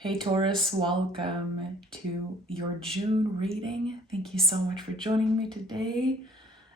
Hey Taurus, welcome to your June reading. Thank you so much for joining me today.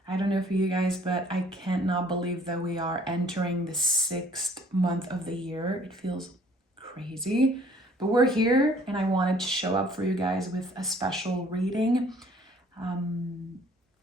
I don't know for you guys, but I cannot believe that we are entering the 6th month of the year. It feels crazy, but we're here and I wanted to show up for you guys with a special reading.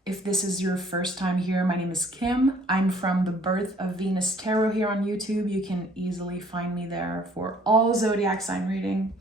If this is your first time here, my name is Kim. I'm from the Birth of Venus Tarot here on YouTube. You can easily find me there for all zodiac sign reading.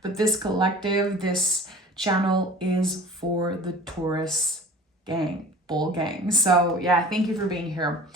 But this collective, this channel is for the Taurus gang, bull gang. So yeah, thank you for being here.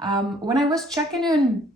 When I was checking in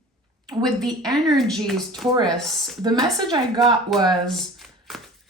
with the energies, Taurus, the message I got was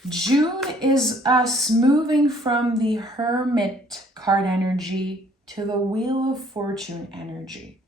June is us moving from the Hermit card energy to the Wheel of Fortune energy.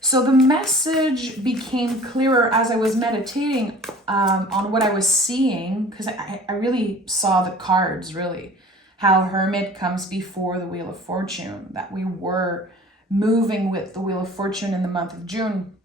So the message became clearer as I was meditating on what I was seeing, because I really saw the cards, really, how Hermit comes before the Wheel of Fortune, that we were moving with the Wheel of Fortune in the month of June.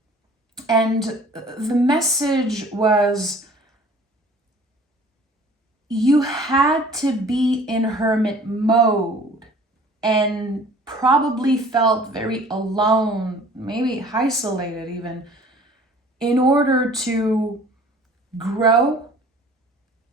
And the message was, you had to be in hermit mode and probably felt very alone, maybe isolated even, in order to grow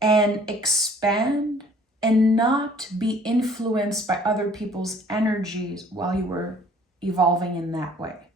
and expand and not be influenced by other people's energies while you were evolving in that way.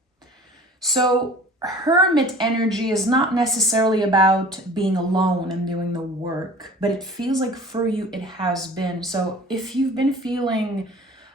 So hermit energy is not necessarily about being alone and doing the work, but it feels like for you it has been. So if you've been feeling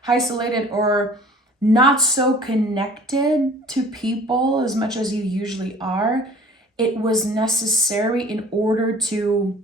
isolated or not so connected to people as much as you usually are, it was necessary in order to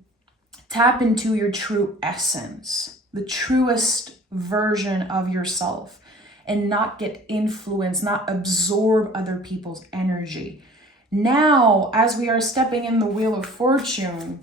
tap into your true essence, the truest version of yourself, and not get influenced, not absorb other people's energy. Now, as we are stepping in the Wheel of Fortune,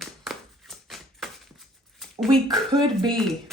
we could be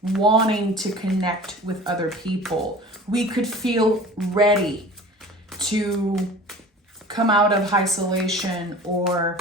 wanting to connect with other people. We could feel ready to come out of isolation or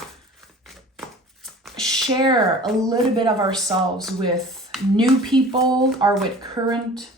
share a little bit of ourselves with new people or with current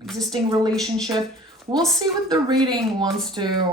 existing relationship. We'll see what the reading wants to,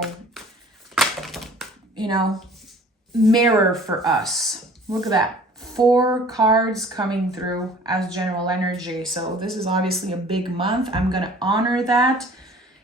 mirror for us. Look at that. 4 cards coming through as general energy. So this is obviously a big month. I'm going to honor that.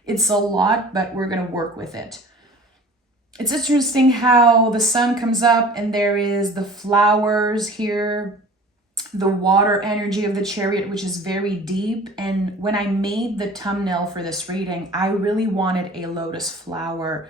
It's a lot, but we're going to work with it. It's interesting how the sun comes up and there is the flowers here, the water energy of the Chariot, which is very deep. And when I made the thumbnail for this reading, I really wanted a lotus flower.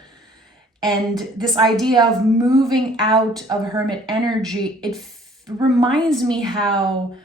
And this idea of moving out of hermit energy, it reminds me how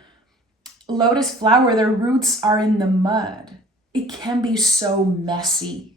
lotus flower, their roots are in the mud. It can be so messy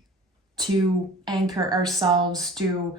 to anchor ourselves, to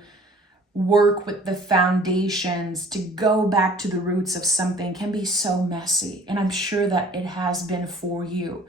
work with the foundations, to go back to the roots of something can be so messy. And I'm sure that it has been for you.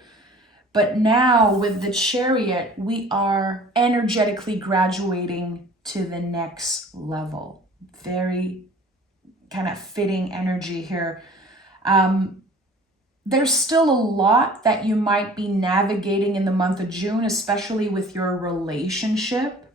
But now with the Chariot, we are energetically graduating to the next level. Very kind of fitting energy here. There's still a lot that you might be navigating in the month of June, especially with your relationship.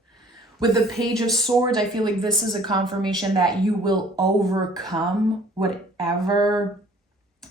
With the Page of Swords, I feel like this is a confirmation that you will overcome whatever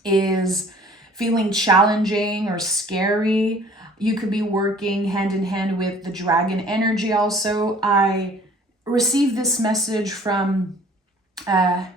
is feeling challenging or scary. You could be working hand in hand with the dragon energy also. I received this message from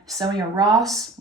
Sonia Ross,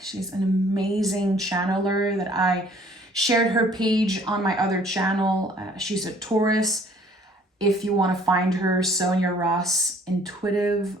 she's an amazing channeler that I shared her page on my other channel. She's a Taurus. If you want to find her, Sonia Ross Intuitive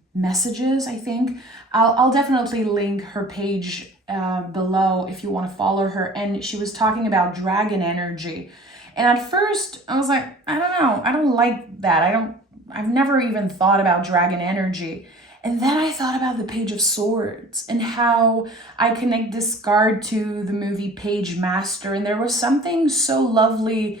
Messages, I think. I'll definitely link her page below if you want to follow her. And she was talking about dragon energy. And at first I was like, I don't know. I don't like that. I've never even thought about dragon energy. And then I thought about the Page of Swords and how I connect this card to the movie Page Master. And there was something so lovely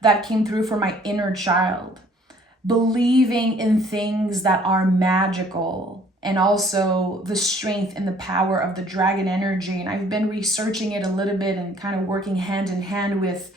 that came through for my inner child. Believing in things that are magical and also the strength and the power of the dragon energy. And I've been researching it a little bit and kind of working hand in hand with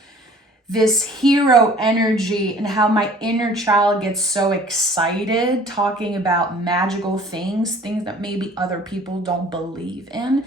this hero energy and how my inner child gets so excited talking about magical things that maybe other people don't believe in.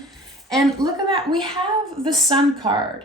And look at that, we have the Sun card.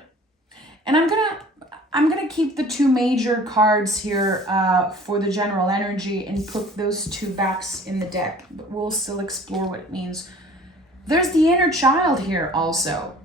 And I'm gonna keep the two major cards here for the general energy and put those two backs in the deck, but we'll still explore what it means. There's the inner child here also.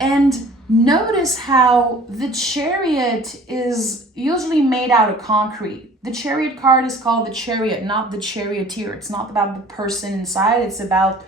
And notice how the Chariot is usually made out of concrete. The Chariot card is called the Chariot, not the charioteer. It's not about the person inside. It's about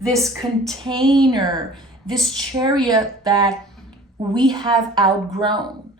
this container, this chariot that we have outgrown,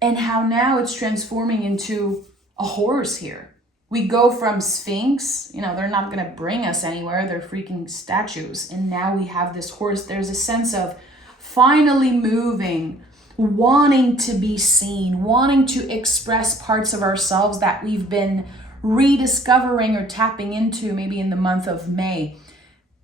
and how now it's transforming into a horse here. We go from Sphinx, they're not going to bring us anywhere. They're freaking statues. And now we have this horse. There's a sense of finally moving, wanting to be seen, wanting to express parts of ourselves that we've been rediscovering or tapping into maybe in the month of May.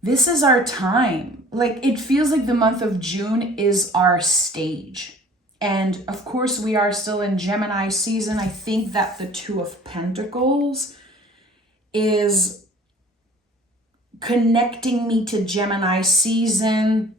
This is our time. Like, it feels like the month of June is our stage. And of course, we are still in Gemini season. I think that the Two of Pentacles is connecting me to Gemini season.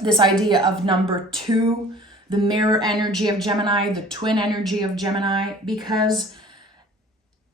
This idea of number 2, the mirror energy of Gemini, the twin energy of Gemini, because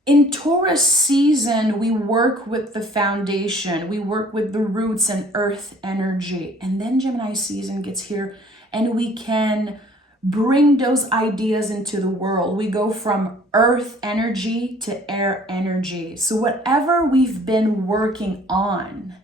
in Taurus season, we work with the foundation, we work with the roots and earth energy. And then Gemini season gets here and we can bring those ideas into the world. We go from earth energy to air energy. So whatever we've been working on,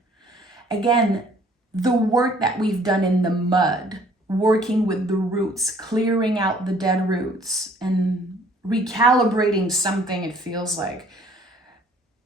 again, the work that we've done in the mud, working with the roots, clearing out the dead roots and recalibrating something, it feels like.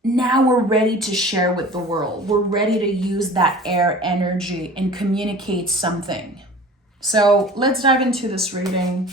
Now we're ready to share with the world. We're ready to use that air energy and communicate something. So let's dive into this reading.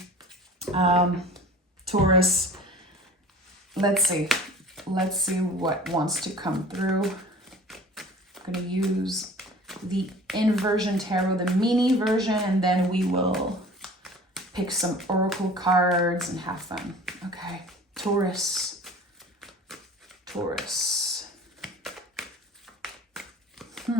Taurus, let's see what wants to come through. I'm going to use the inversion tarot, the mini version, and then we will pick some oracle cards and have fun. Okay, Taurus.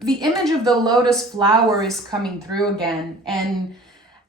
The image of the lotus flower is coming through again, and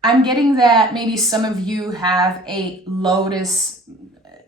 I'm getting that maybe some of you have a lotus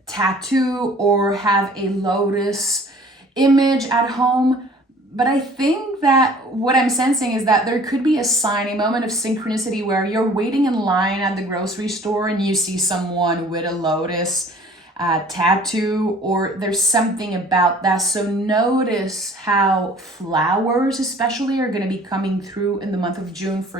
tattoo or have a lotus image at home. But I think that what I'm sensing is that there could be a sign, a moment of synchronicity where you're waiting in line at the grocery store and you see someone with a lotus tattoo, or there's something about that. So notice how flowers especially are going to be coming through in the month of June for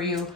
you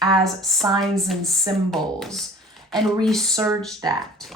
as signs and symbols, and research that.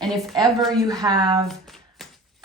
And if ever you have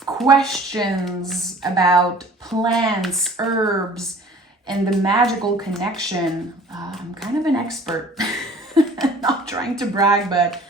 questions about plants, herbs, and the magical connection, I'm kind of an expert. Not trying to brag, but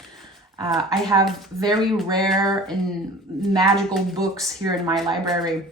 I have very rare and magical books here in my library.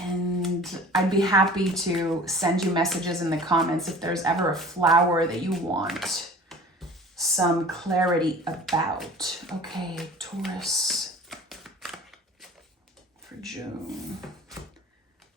And I'd be happy to send you messages in the comments if there's ever a flower that you want some clarity about. Okay, Taurus for June.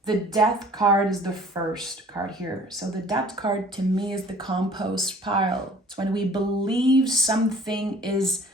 The Death card is the first card here. So the Death card to me is the compost pile. It's when we believe something is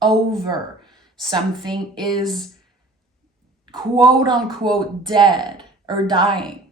over, something is quote unquote dead or dying.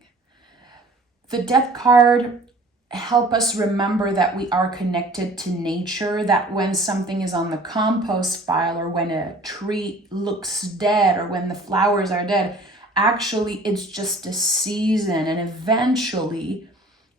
The Death card help us remember that we are connected to nature, that when something is on the compost pile, or when a tree looks dead, or when the flowers are dead, actually it's just a season, and eventually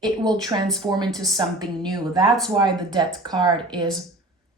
it will transform into something new. That's why the Death card is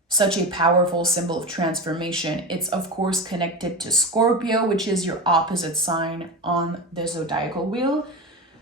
such a powerful symbol of transformation. It's of course connected to Scorpio, which is your opposite sign on the zodiacal wheel.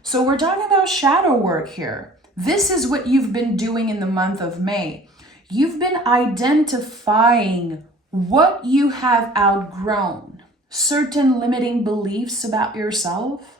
So we're talking about shadow work here. This is what you've been doing in the month of May. You've been identifying what you have outgrown. certain limiting beliefs about yourself,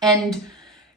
and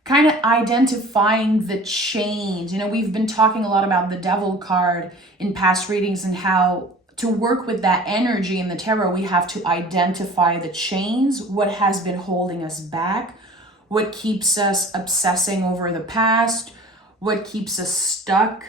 kind of identifying the chains. We've been talking a lot about the devil card in past readings, and how to work with that energy in the tarot, we have to identify the chains, what has been holding us back, what keeps us obsessing over the past, what keeps us stuck.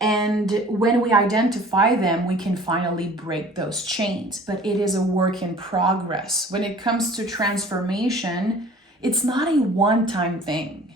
And when we identify them, we can finally break those chains. But it is a work in progress. When it comes to transformation, it's not a one-time thing.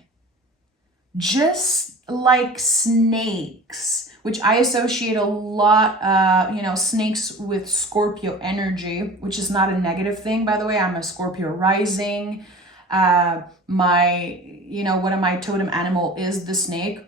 Just like snakes, which I associate a lot, snakes with Scorpio energy, which is not a negative thing, by the way. I'm a Scorpio rising. One of my totem animal is the snake.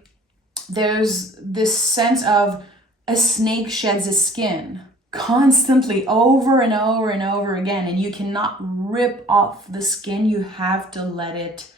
There's this sense of a snake sheds its skin constantly over and over and over again, and you cannot rip off the skin. You have to let it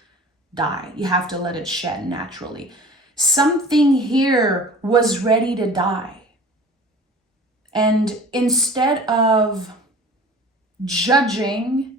die. You have to let it shed naturally. Something here was ready to die. And instead of judging,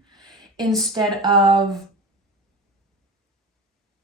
instead of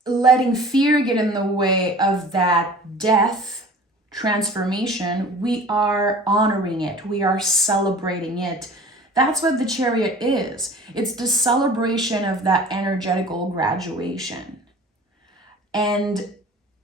letting fear get in the way of that death transformation, we are honoring it. We are celebrating it. That's what the Chariot is. It's the celebration of that energetical graduation. And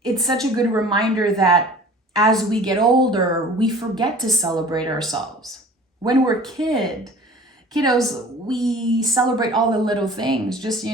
it's such a good reminder that as we get older, we forget to celebrate ourselves. When we're kiddos, we celebrate all the little things, just,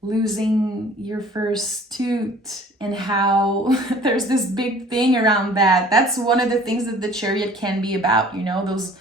losing your first tooth, and how there's this big thing around that. That's one of the things that the Chariot can be about, those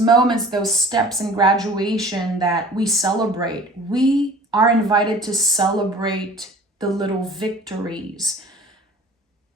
moments, those steps in graduation that we celebrate. We are invited to celebrate the little victories,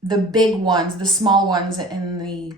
the big ones, the small ones, and the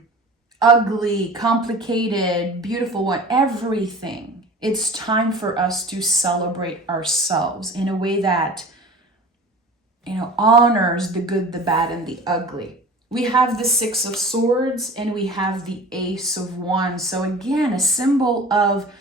ugly, complicated, beautiful one, everything. It's time for us to celebrate ourselves in a way that, honors the good, the bad, and the ugly. We have the Six of Swords and we have the Ace of Wands. So again, a symbol of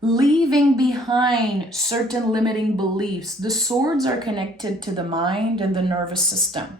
leaving behind certain limiting beliefs. The swords are connected to the mind and the nervous system.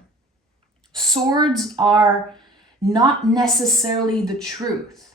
Swords are not necessarily the truth.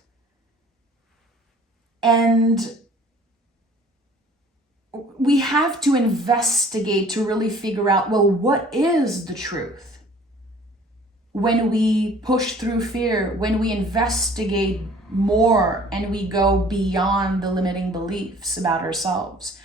And we have to investigate to really figure out, well, what is the truth? When we push through fear, when we investigate more and we go beyond the limiting beliefs about ourselves,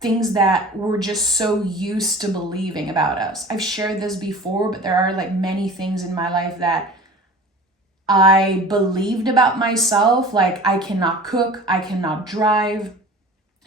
things that we're just so used to believing about us. I've shared this before, but there are many things in my life that I believed about myself, like I cannot cook, I cannot drive.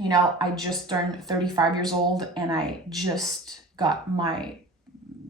I just turned 35 years old and I just got my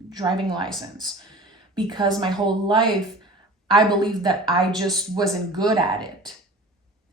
driving license, because my whole life I believed that I just wasn't good at it.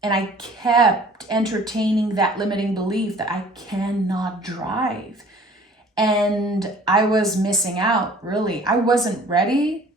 And I kept entertaining that limiting belief that I cannot drive. And I was missing out, really. I wasn't ready.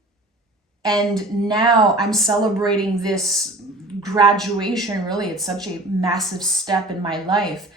And now I'm celebrating this graduation, really. It's such a massive step in my life.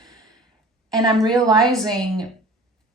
And I'm realizing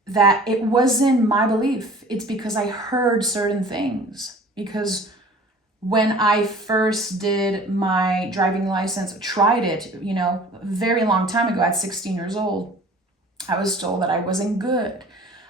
that it wasn't my belief. It's because I heard certain things. Because when I first did my driving license, tried it, a very long time ago at 16 years old, I was told that I wasn't good.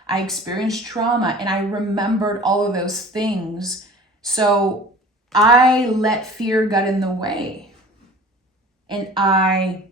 I experienced trauma and I remembered all of those things. So I let fear get in the way. And I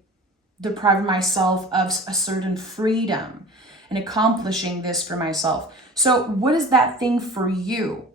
deprived myself of a certain freedom and accomplishing this for myself. So what is that thing for you?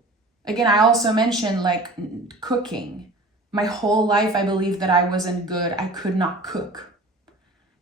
Again, I also mentioned cooking. My whole life, I believed that I wasn't good. I could not cook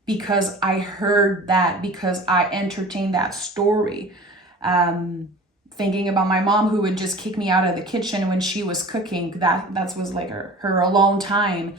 because I heard that, because I entertained that story. Thinking about my mom who would just kick me out of the kitchen when she was cooking. That was her alone time.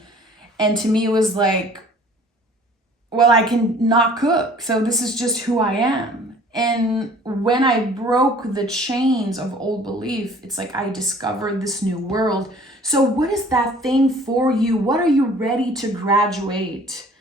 And to me, it was well, I can not cook. So this is just who I am. And when I broke the chains of old belief, it's like I discovered this new world. So what is that thing for you? What are you ready to graduate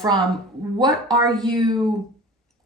from? What are you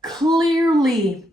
clearly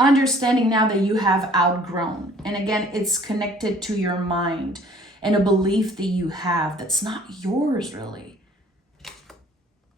understanding now that you have outgrown? And again, it's connected to your mind and a belief that you have that's not yours really.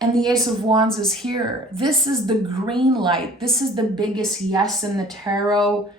And the Ace of Wands is here. This is the green light. This is the biggest yes in the tarot.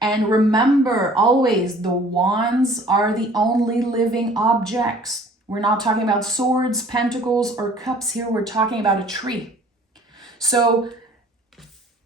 And remember, always, the wands are the only living objects. We're not talking about swords, pentacles, or cups here. We're talking about a tree. So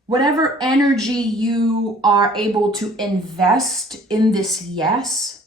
whatever energy you are able to invest in this yes,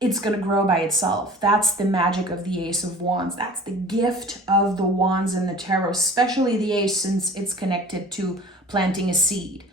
it's going to grow by itself. That's the magic of the Ace of Wands. That's the gift of the wands in the tarot, especially the Ace, since it's connected to planting a seed,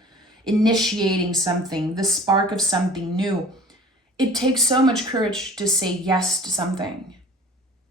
initiating something, the spark of something new. It takes so much courage to say yes to something,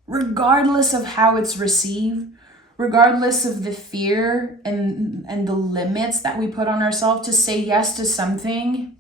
regardless of how it's received, regardless of the fear and the limits that we put on ourselves. To say yes to something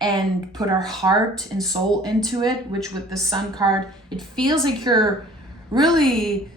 and put our heart and soul into it, which with the Sun card, it feels like you're really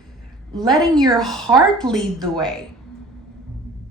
letting your heart lead the way,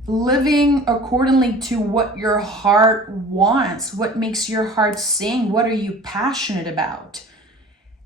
living accordingly to what your heart wants, what makes your heart sing, what are you passionate about,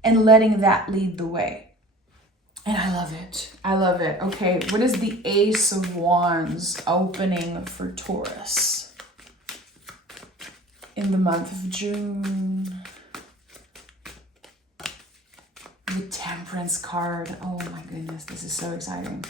and letting that lead the way. And I love it. I love it. Okay, what is the Ace of Wands opening for Taurus in the month of June? The Temperance card. Oh my goodness, this is so exciting.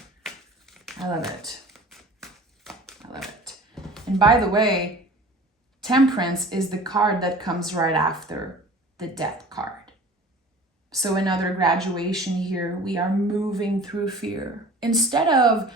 I love it. I love it. And by the way, Temperance is the card that comes right after the Death card. So another graduation here. We are moving through fear. Instead of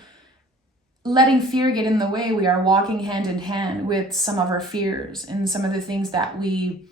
letting fear get in the way, we are walking hand in hand with some of our fears and some of the things that we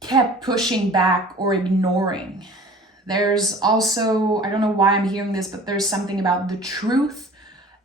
kept pushing back or ignoring. There's also, I don't know why I'm hearing this, but there's something about the truth,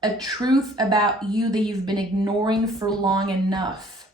a truth about you that you've been ignoring for long enough.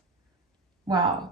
Wow.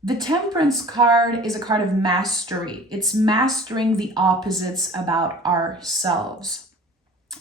The Temperance card is a card of mastery. It's mastering the opposites about ourselves.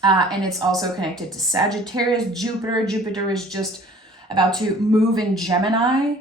And it's also connected to Sagittarius, Jupiter. Jupiter is just about to move in Gemini.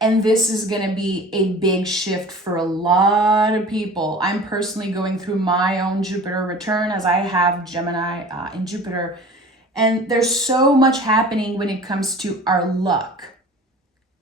And this is going to be a big shift for a lot of people. I'm personally going through my own Jupiter return as I have Gemini in Jupiter. And there's so much happening when it comes to our luck.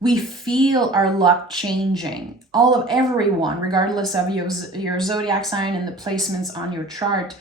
We feel our luck changing. All of everyone, regardless of your zodiac sign and the placements on your chart,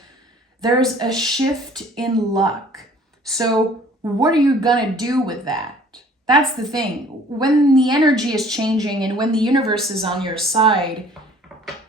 there's a shift in luck. So what are you gonna do with that? That's the thing. When the energy is changing and when the universe is on your side,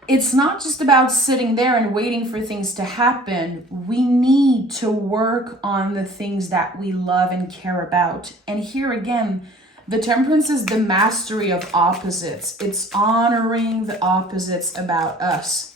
it's not just about sitting there and waiting for things to happen. We need to work on the things that we love and care about. And here again, the Temperance is the mastery of opposites. It's honoring the opposites about us,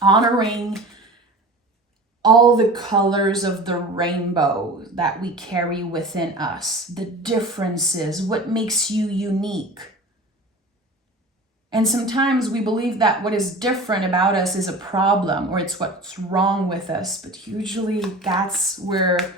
honoring all the colors of the rainbow that we carry within us, the differences, what makes you unique. And sometimes we believe that what is different about us is a problem or it's what's wrong with us. But usually that's where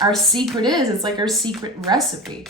our secret is. It's like our secret recipe.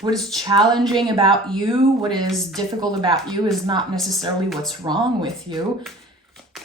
What is challenging about you, what is difficult about you is not necessarily what's wrong with you.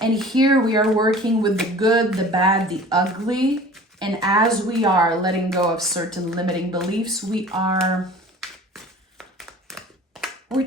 And here we are working with the good, the bad, the ugly. And as we are letting go of certain limiting beliefs, we're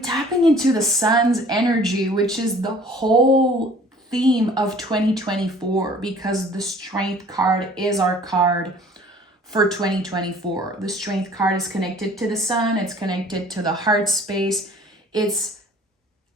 tapping into the sun's energy, which is the whole theme of 2024, because the Strength card is our card for 2024. The Strength card is connected to the sun. It's connected to the heart space. It's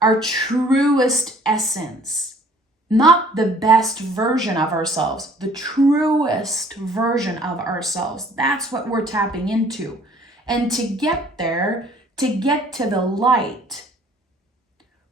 our truest essence. Not the best version of ourselves, the truest version of ourselves. That's what we're tapping into. And to get there, to get to the light,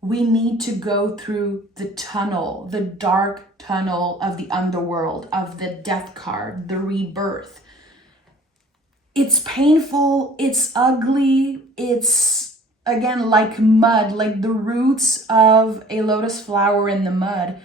we need to go through the tunnel, the dark tunnel of the underworld, of the death card, the rebirth. It's painful, it's ugly, it's, again, like mud, like the roots of a lotus flower in the mud.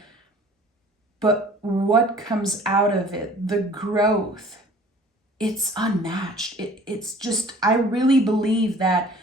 But what comes out of it, the growth, it's unmatched. It's just, I really believe that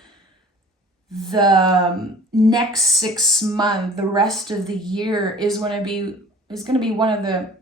the next 6 months, the rest of the year is going to be one of the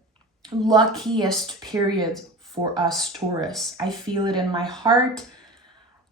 luckiest periods for us Taurus. I feel it in my heart.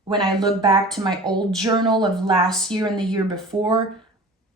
When I look back to my old journal of last year and the year before,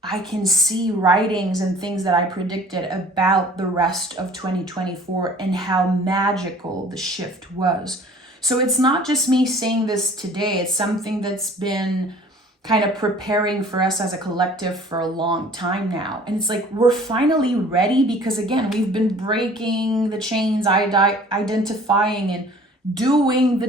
I can see writings and things that I predicted about the rest of 2024 and how magical the shift was. So it's not just me saying this today. It's something that's been kind of preparing for us as a collective for a long time now. And it's like, we're finally ready because, again, we've been breaking the chains, identifying and doing the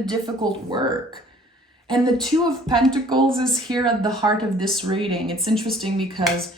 difficult work. And the Two of Pentacles is here at the heart of this reading. It's interesting because,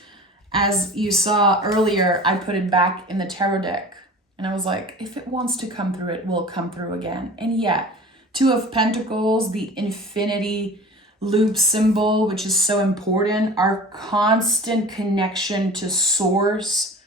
as you saw earlier, I put it back in the tarot deck. And I was like, if it wants to come through, it will come through again. And yet, Two of Pentacles, the infinity loop symbol, which is so important, our constant connection to source,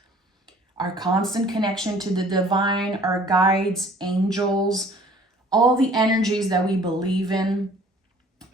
our constant connection to the divine, our guides, angels, all the energies that we believe in.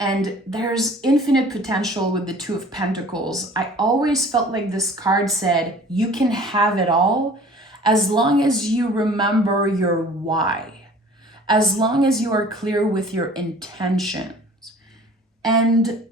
And there's infinite potential with the Two of Pentacles. I always felt like this card said, you can have it all as long as you remember your why, as long as you are clear with your intention. And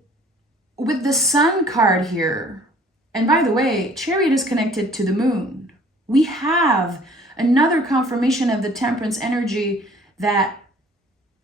with the Sun card here, and by the way, Chariot is connected to the moon. We have another confirmation of the Temperance energy that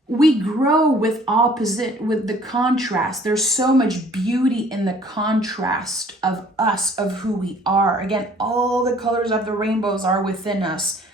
we grow with the contrast. There's so much beauty in the contrast of us, of who we are. Again, all the colors of the rainbows are within us,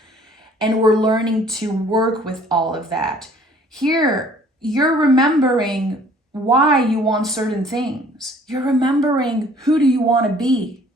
and we're learning to work with all of that. Here, you're remembering why you want certain things. You're remembering who do you want to be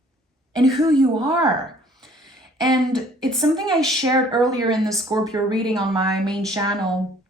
and who you are. And it's something I shared earlier in the Scorpio reading on my main channel.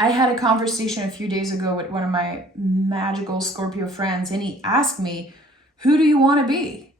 I had a conversation a few days ago with one of my magical Scorpio friends, and he asked me, who do you want to be?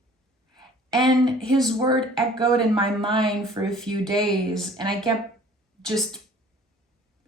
And his word echoed in my mind for a few days, and I kept just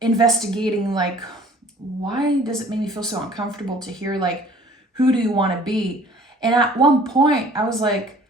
investigating, like, why does it make me feel so uncomfortable to hear, like, who do you want to be? And at one point, I was like,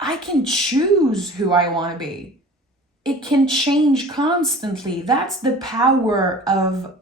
I can choose who I want to be. It can change constantly. That's the power of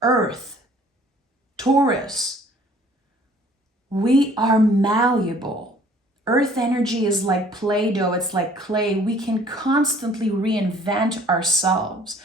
Earth, Taurus. We are malleable. Earth energy is like Play-Doh. It's like clay. We can constantly reinvent ourselves.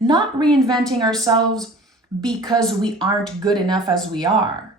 Not reinventing ourselves because we aren't good enough as we are.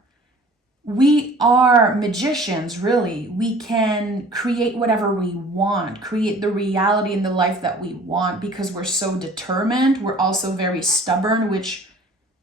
We are magicians, really. We can create whatever we want, create the reality in the life that we want because we're so determined. We're also very stubborn, which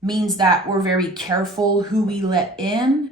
means that we're very careful who we let in.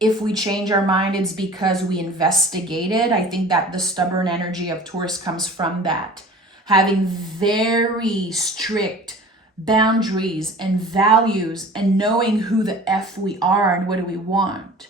If we change our mind, it's because we investigated. I think that the stubborn energy of Taurus comes from that. Having very strict boundaries and values and knowing who the F we are and what do we want.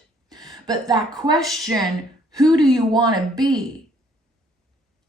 But that question, who do you want to be,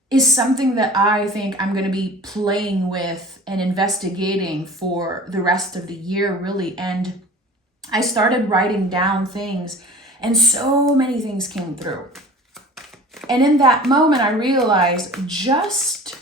is something that I think I'm going to be playing with and investigating for the rest of the year, really. And I started writing down things, and so many things came through. And in that moment, I realized just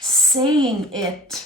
saying it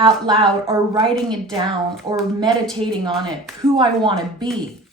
out loud or writing it down or meditating on it, who I want to be,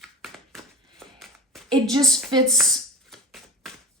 it just fits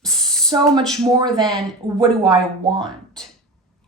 so much more than what do I want.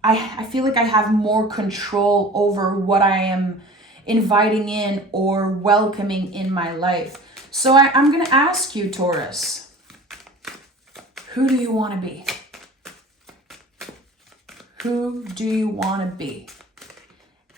I feel like I have more control over what I am inviting in or welcoming in my life. So I'm going to ask you, Taurus, who do you want to be? Who do you want to be?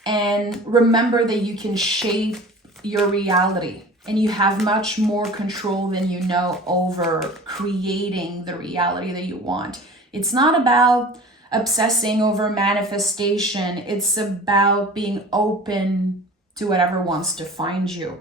And remember that you can shape your reality and you have much more control than you know over creating the reality that you want. It's not about obsessing over manifestation. It's about being open to whatever wants to find you.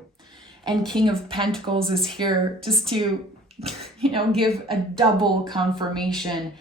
And King of Pentacles is here just to, give a double confirmation.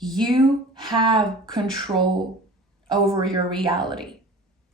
You have control over your reality.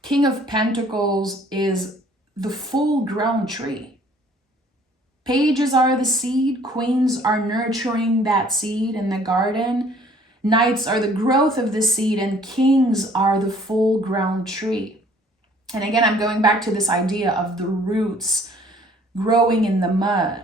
King of Pentacles is the full-grown tree. Pages are the seed. Queens are nurturing that seed in the garden. Knights are the growth of the seed, and kings are the full-grown tree. And again, I'm going back to this idea of the roots growing in the mud,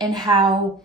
and how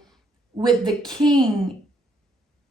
with the king,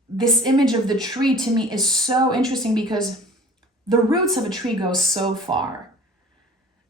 this image of the tree to me is so interesting, because the roots of a tree go so far,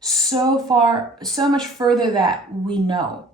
so much further that we know.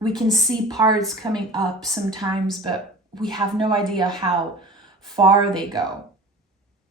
We can see parts coming up sometimes, but we have no idea how far they go.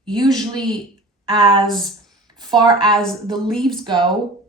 Usually as far as the leaves go,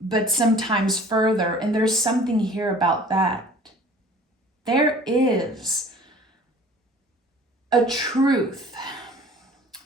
but sometimes further. And there's something here about that. There is a truth.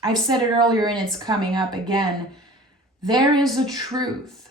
I've said it earlier and it's coming up again. There is a truth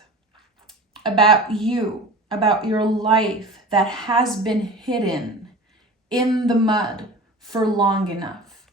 about you, about your life, that has been hidden in the mud for long enough.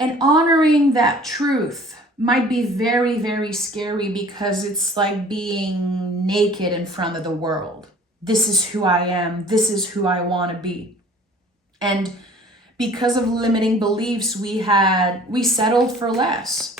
And honoring that truth might be very, very scary, because it's like being naked in front of the world. This is who I am. This is who I want to be. And because of limiting beliefs, we settled for less.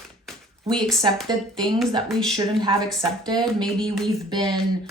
We accepted things that we shouldn't have accepted. Maybe we've been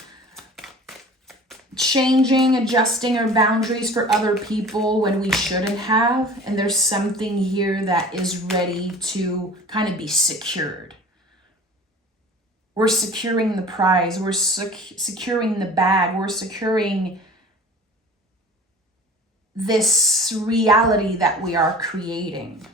changing, adjusting our boundaries for other people when we shouldn't have. And there's something here that is ready to kind of be secured. We're securing the prize. We're securing the bag. We're securing this reality that we are creating.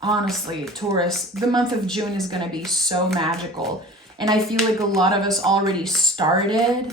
Honestly, Taurus, the month of June is going to be so magical. And I feel like a lot of us already started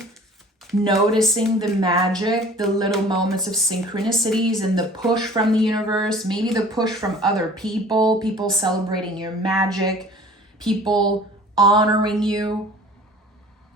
noticing the magic, the little moments of synchronicities and the push from the universe, maybe the push from other people celebrating your magic, people honoring you.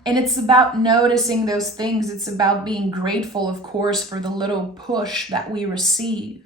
And it's about noticing those things. It's about being grateful, of course, for the little push that we receive.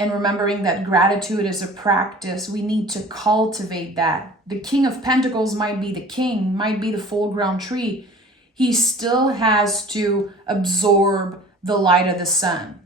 And remembering that gratitude is a practice. We need to cultivate that. The King of Pentacles might be the king, might be the full-grown tree. He still has to absorb the light of the sun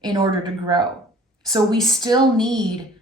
in order to grow. So we still need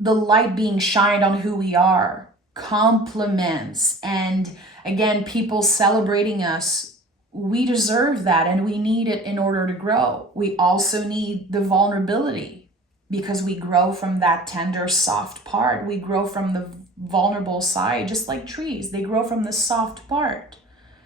the light being shined on who we are. Compliments, and again, people celebrating us. We deserve that, and we need it in order to grow. We also need the vulnerability, because we grow from that tender, soft part. We grow from the vulnerable side, just like trees. They grow from the soft part.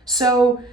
So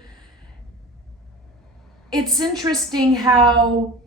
it's interesting how,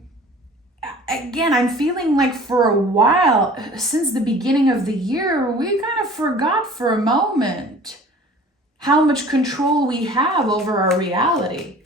again, I'm feeling like for a while, since the beginning of the year, we kind of forgot for a moment how much control we have over our reality.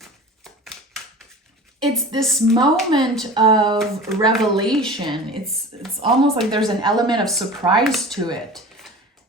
It's this moment of revelation. It's almost like there's an element of surprise to it.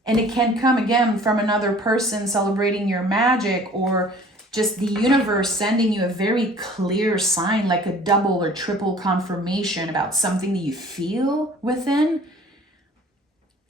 And it can come again from another person celebrating your magic, or just the universe sending you a very clear sign, like a double or triple confirmation about something that you feel within.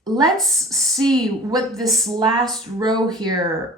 Let's see what this last row here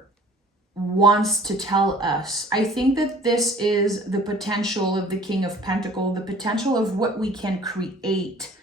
wants to tell us. I think that this is the potential of the King of Pentacles, the potential of what we can create.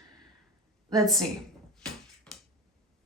Let's see.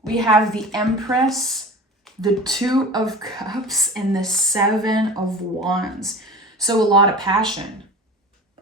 We have the Empress, the Two of Cups, and the Seven of Wands. So a lot of passion.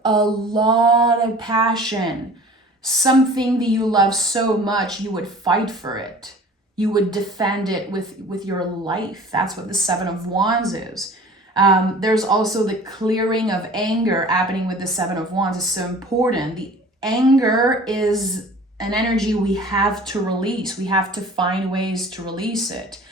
A lot of passion. Something that you love so much, you would fight for it. You would defend it with your life. That's what the Seven of Wands is. There's also the clearing of anger happening with the Seven of Wands. Is so important. The anger is an energy we have to release. We have to find ways to release it.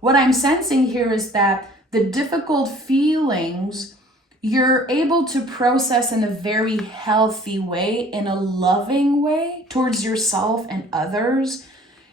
What I'm sensing here is that the difficult feelings you're able to process in a very healthy way, in a loving way towards yourself and others.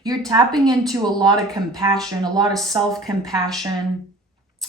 You're tapping into a lot of compassion, a lot of self-compassion,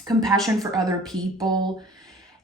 compassion for other people.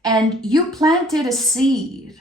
And you planted a seed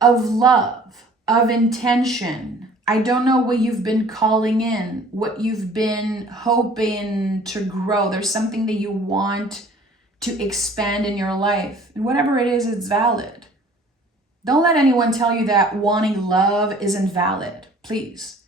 of love, of intention. I don't know what you've been calling in, what you've been hoping to grow. There's something that you want to expand in your life. And whatever it is, it's valid. Don't let anyone tell you that wanting love isn't valid, please.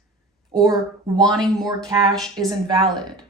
Or wanting more cash isn't valid.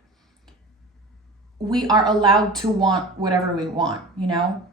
We are allowed to want whatever we want, you know?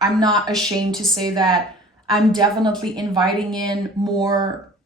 I'm not ashamed to say that I'm definitely inviting in more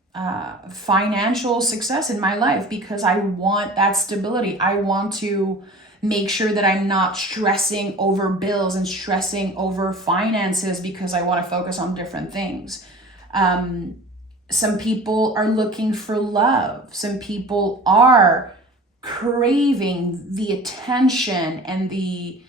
financial success in my life because I want that stability. I want to make sure that I'm not stressing over bills and stressing over finances because I want to focus on different things. Some people are looking for love. Some people are craving the attention and the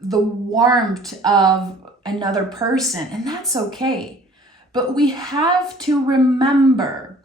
warmth of another person, and that's okay. But we have to remember,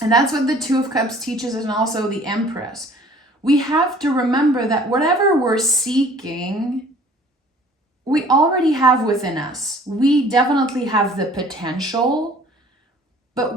and that's what the Two of Cups teaches us, and also the Empress. We have to remember that whatever we're seeking, we already have within us. We definitely have the potential, but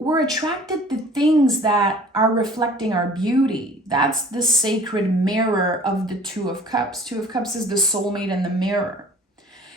we're attracted to things that are reflecting our beauty. That's the sacred mirror of the Two of Cups. Two of Cups is the soulmate and the mirror.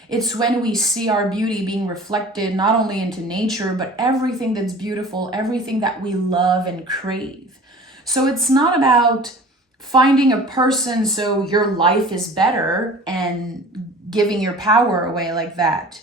It's when we see our beauty being reflected not only into nature, but everything that's beautiful, everything that we love and crave. So it's not about finding a person so your life is better and giving your power away like that.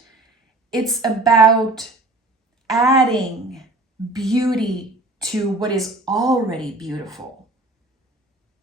It's about adding beauty to what is already beautiful.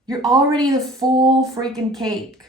You're already the full freaking cake.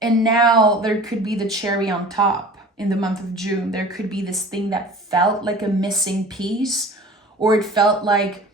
And now there could be the cherry on top in the month of June. There could be this thing that felt like a missing piece, or it felt like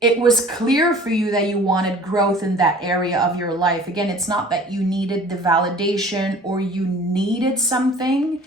it was clear for you that you wanted growth in that area of your life. Again, it's not that you needed the validation or you needed something.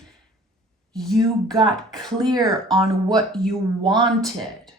You got clear on what you wanted.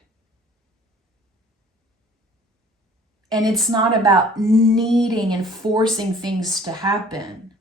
And it's not about needing and forcing things to happen.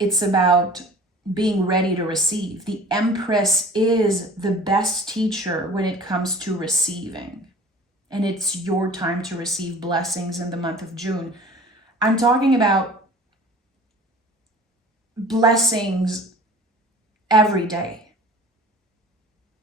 It's about being ready to receive. The Empress is the best teacher when it comes to receiving. And it's your time to receive blessings in the month of June. I'm talking about blessings every day.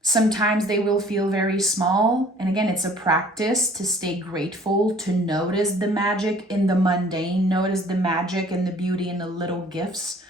Sometimes they will feel very small. And again, it's a practice to stay grateful, to notice the magic in the mundane, notice the magic and the beauty in the little gifts.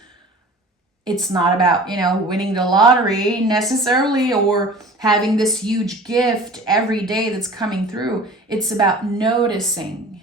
It's not about, winning the lottery necessarily or having this huge gift every day that's coming through. It's about noticing,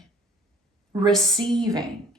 receiving.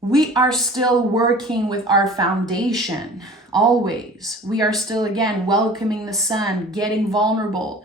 We are still working with our foundation, always. We are still, again, welcoming the sun, getting vulnerable.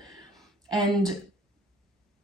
And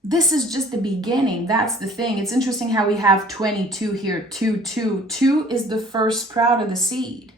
this is just the beginning. That's the thing. It's interesting how we have 22 here, 2, 2. 2 is the first sprout of the seed.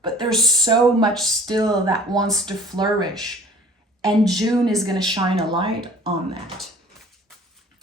But there's so much still that wants to flourish. And June is going to shine a light on that.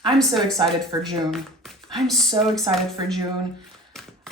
I'm so excited for June. I'm so excited for June.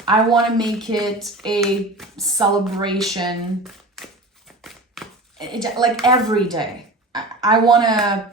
I want to make it a celebration, like every day. I want to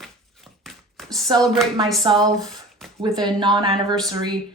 celebrate myself with a non-anniversary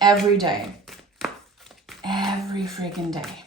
every day. Every freaking day.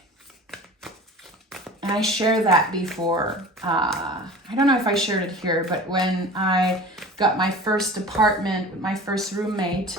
And I shared that before. I don't know if I shared it here, but when I got my first apartment with my first roommate,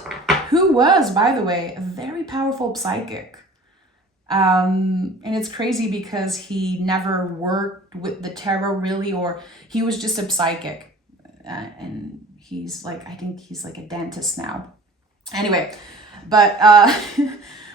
who was, by the way, a very powerful psychic. And it's crazy because he never worked with the tarot really, or he was just a psychic. And he's like, I think he's like a dentist now. Anyway, but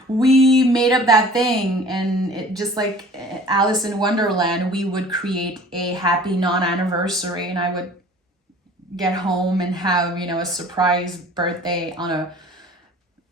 we made up that thing, and it just like Alice in Wonderland, we would create a happy non-anniversary, and I would get home and have, you know, a surprise birthday on a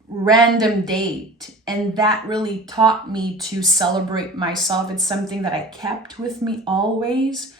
random date. And that really taught me to celebrate myself. It's something that I kept with me always.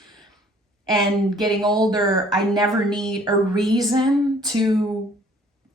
And getting older, I never need a reason to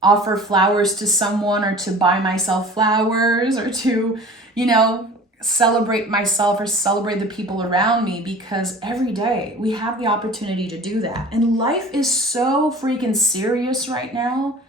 offer flowers to someone or to buy myself flowers or to, you know, celebrate myself or celebrate the people around me, because every day we have the opportunity to do that. And life is so freaking serious right now.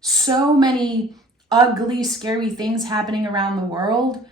So many ugly, scary things happening around the world.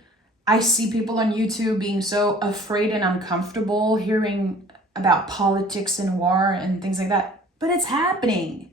I see people on YouTube being so afraid and uncomfortable hearing about politics and war and things like that. But it's happening.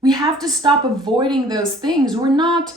We have to stop avoiding those things. We're not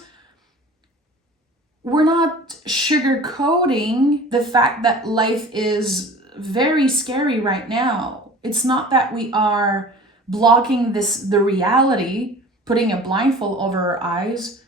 sugarcoating the fact that life is very scary right now. It's not that we are blocking the reality, putting a blindfold over our eyes.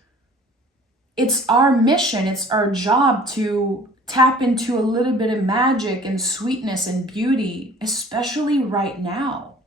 It's our mission, it's our job to tap into a little bit of magic and sweetness and beauty, especially right now.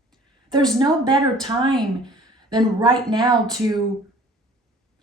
There's no better time than right now to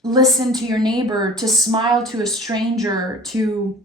listen to your neighbor, to smile to a stranger, to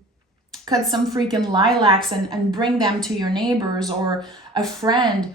cut some freaking lilacs and bring them to your neighbors or a friend.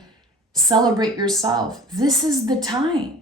Celebrate yourself. This is the time.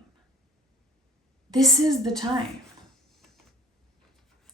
This is the time.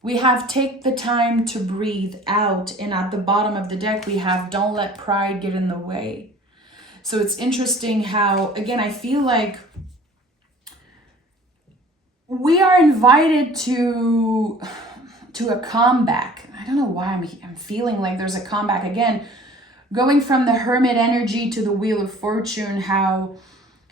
We have take the time to breathe out, and at the bottom of the deck we have don't let pride get in the way. So it's interesting how, again, I feel like we are invited to a comeback. I don't know why I'm feeling like there's a comeback again. Going from the Hermit energy to the Wheel of Fortune, how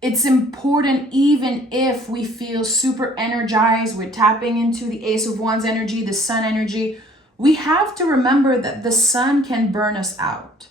it's important, even if we feel super energized, we're tapping into the Ace of Wands energy, the Sun energy, we have to remember that the sun can burn us out.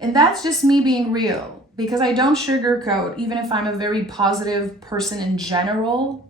And that's just me being real, because I don't sugarcoat, even if I'm a very positive person in general.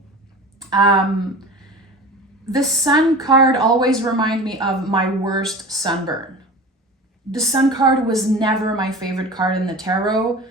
The Sun card always reminds me of my worst sunburn. The Sun card was never my favorite card in the tarot.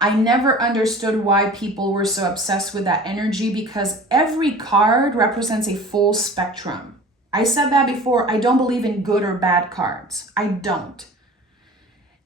I never understood why people were so obsessed with that energy, because every card represents a full spectrum. I said that before. I don't believe in good or bad cards. I don't.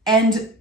And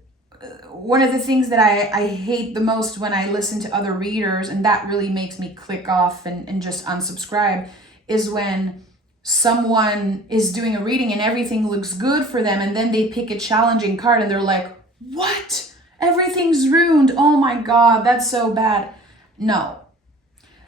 one of the things that I hate the most when I listen to other readers, and that really makes me click off and just unsubscribe, is when someone is doing a reading and everything looks good for them, and then they pick a challenging card and they're like, what? Everything's ruined. Oh my God, that's so bad. No.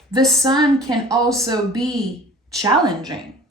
The sun can also be challenging.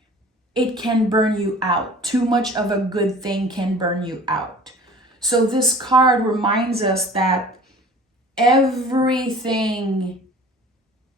It can burn you out. Too much of a good thing can burn you out. So this card reminds us that everything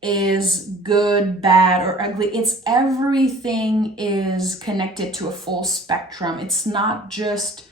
is good, bad, or ugly. Everything is connected to a full spectrum. It's not just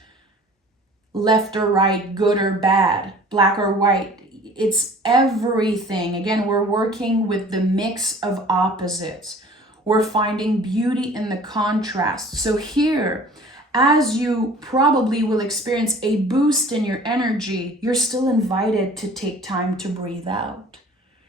left or right, good or bad, black or white. It's everything. Again, we're working with the mix of opposites. We're finding beauty in the contrast. So here, as you probably will experience a boost in your energy, you're still invited to take time to breathe out.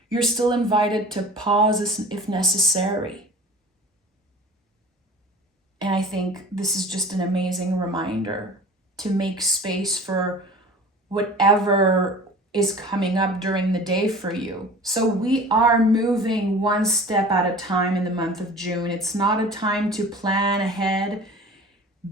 You're still invited to pause if necessary. And I think this is just an amazing reminder to make space for whatever is coming up during the day for you. So we are moving one step at a time in the month of June. It's not a time to plan ahead.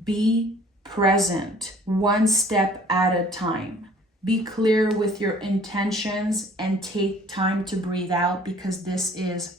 Be present, one step at a time. Be clear with your intentions and take time to breathe out, because this is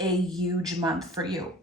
a huge month for you.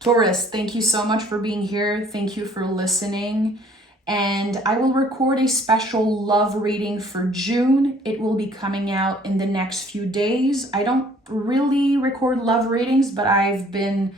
Taurus, thank you so much for being here. Thank you for listening. And I will record a special love reading for June. It will be coming out in the next few days. I don't really record love readings, but I've been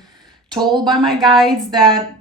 told by my guides that,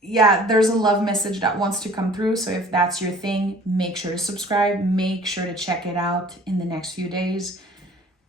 yeah, there's a love message that wants to come through. So if that's your thing, make sure to subscribe. Make sure to check it out in the next few days.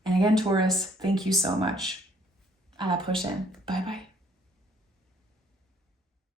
And again, Taurus, thank you so much. À la prochaine. Bye bye.